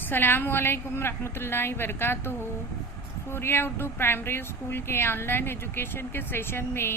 السلام علیکم رحمۃ اللہ وبرکاتہ۔ سوریہ اردو پرائمری اسکول کے آن لائن ایجوکیشن کے سیشن میں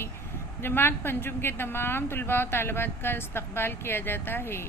جماعت پنجم کے تمام طلباء و طالبات کا استقبال کیا جاتا ہے۔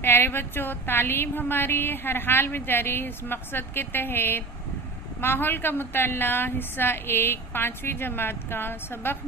پیارے بچوں، تعلیم ہماری ہر حال میں جاری اس مقصد کے تحت ماحول کا مطالعہ حصہ 1 5ویں جماعت کا سبق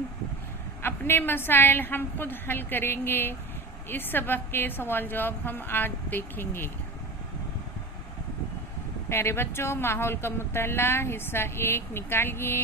اپنے مسائل ہم خود حل کریں گے۔ اس سبق کے سوال جواب ہم آج دیکھیں گے۔ پیارے بچوں، ماحول کا مطالعہ حصہ 1 نکالیے۔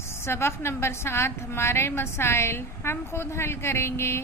سبق نمبر 7 ہمارے مسائل ہم خود حل کریں گے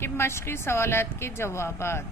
کہ مشقی سوالات کے جوابات۔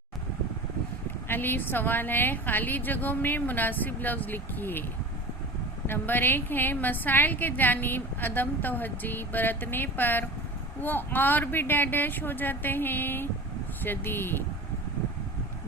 الف سوال ہے، خالی جگہوں میں مناسب لفظ لکھیے۔ نمبر 1 ہے، مسائل کے جانب عدم توجہی برتنے پر وہ اور بھی ڈیڈیش ہو جاتے ہیں، شدید۔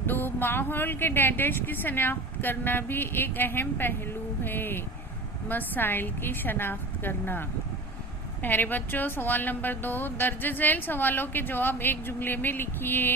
2 ماحول کے ڈیڈیش کی شناخت کرنا بھی ایک اہم پہلو ہے، مسائل کی شناخت کرنا۔ پیارے بچوں، سوال نمبر 2 درج ذیل سوالوں کے جواب ایک جملے میں لکھیے۔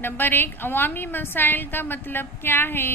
نمبر 1 عوامی مسائل کا مطلب کیا ہے؟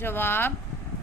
جواب،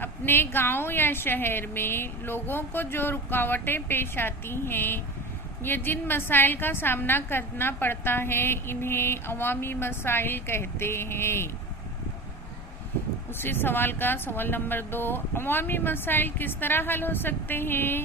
اپنے گاؤں یا شہر میں لوگوں کو جو رکاوٹیں پیش آتی ہیں یا جن مسائل کا سامنا کرنا پڑتا ہے انہیں عوامی مسائل کہتے ہیں۔ اسی سوال کا سوال نمبر 2 عوامی مسائل کس طرح حل ہو سکتے ہیں؟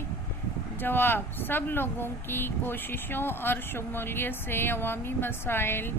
جواب، سب لوگوں کی کوششوں اور شمولیت سے عوامی مسائل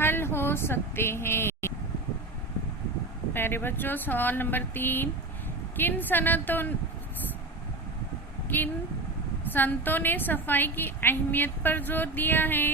حل ہو سکتے ہیں۔ پیارے بچوں، سوال نمبر 3 کن صنعتوں نے صفائی کی اہمیت پر زور دیا ہے؟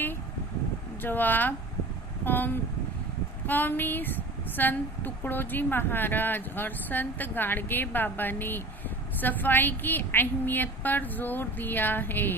جواب، قومی سنت تکڑوجی مہاراج اور سنت گاڑگے بابا نے صفائی کی اہمیت پر زور دیا ہے۔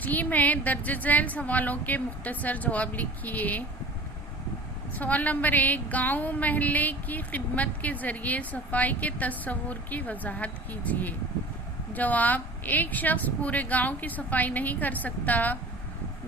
جی میں درج ذیل سوالوں کے مختصر جواب لکھیے۔ سوال نمبر 1 گاؤں محلے کی خدمت کے ذریعے صفائی کے تصور کی وضاحت کیجیے۔ جواب، ایک شخص پورے گاؤں کی صفائی نہیں کر سکتا،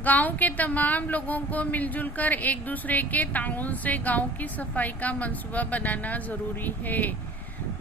گاؤں کے تمام لوگوں کو مل جل کر ایک دوسرے کے تعاون سے گاؤں کی صفائی کا منصوبہ بنانا ضروری ہے۔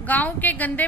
گاؤں کے گندے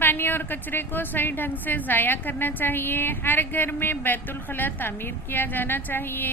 پانی اور کچرے کو صحیح ڈھنگ سے ضائع کرنا چاہیے۔ ہر گھر میں بیت الخلاء تعمیر کیا جانا چاہیے۔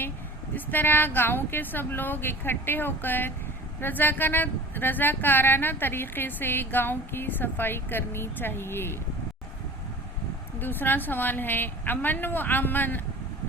اس طرح گاؤں کے سب لوگ اکٹھے ہو کر رضاکارانہ طریقے سے گاؤں کی صفائی کرنی چاہیے۔ دوسرا سوال ہے، امن و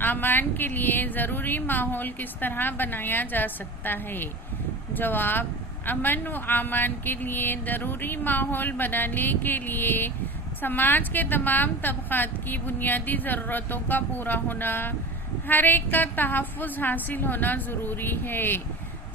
امان کے لیے ضروری ماحول کس طرح بنایا جا سکتا ہے؟ جواب، امن و امان کے لیے ضروری ماحول بنانے کے لیے سماج کے تمام طبقات کی بنیادی ضرورتوں کا پورا ہونا، ہر ایک کا تحفظ حاصل ہونا ضروری ہے۔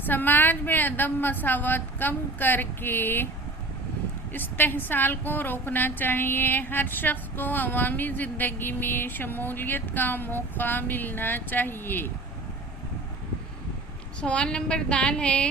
سماج میں عدم مساوات کم کر کے استحصال کو روکنا چاہیے۔ ہر شخص کو عوامی زندگی میں شمولیت کا موقع ملنا چاہیے۔ سوال نمبر 4 ہے،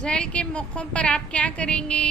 ذیل کے موقعوں پر آپ کیا کریں گے؟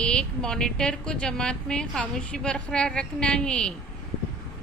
1 مانیٹر کو جماعت میں خاموشی برقرار رکھنا ہے۔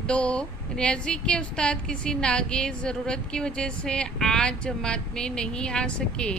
2 ریاضی کے استاد کسی ناگزیر ضرورت کی وجہ سے آج جماعت میں نہیں آ سکے۔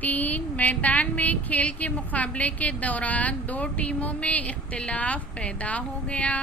3 میدان میں کھیل کے مقابلے کے دوران 2 ٹیموں میں اختلاف پیدا ہو گیا۔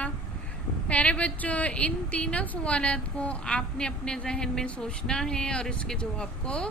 پیارے بچوں، ان تینوں سوالات کو آپ نے اپنے ذہن میں سوچنا ہے اور اس کے جواب کو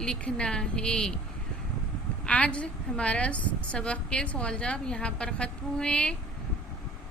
لکھنا ہے۔ آج ہمارا سبق کے سوال جواب یہاں پر ختم ہوئے۔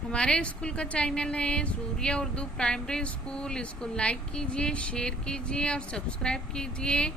ہمارے اسکول کا چینل ہے سوریہ اردو پرائمری اسکول، اس کو لائک کیجیے، شیئر کیجیے اور سبسکرائب کیجیے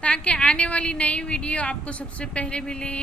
تاکہ آنے والی نئی ویڈیو آپ کو سب سے پہلے ملے۔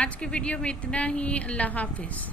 آج کے ویڈیو میں اتنا ہی، اللہ حافظ۔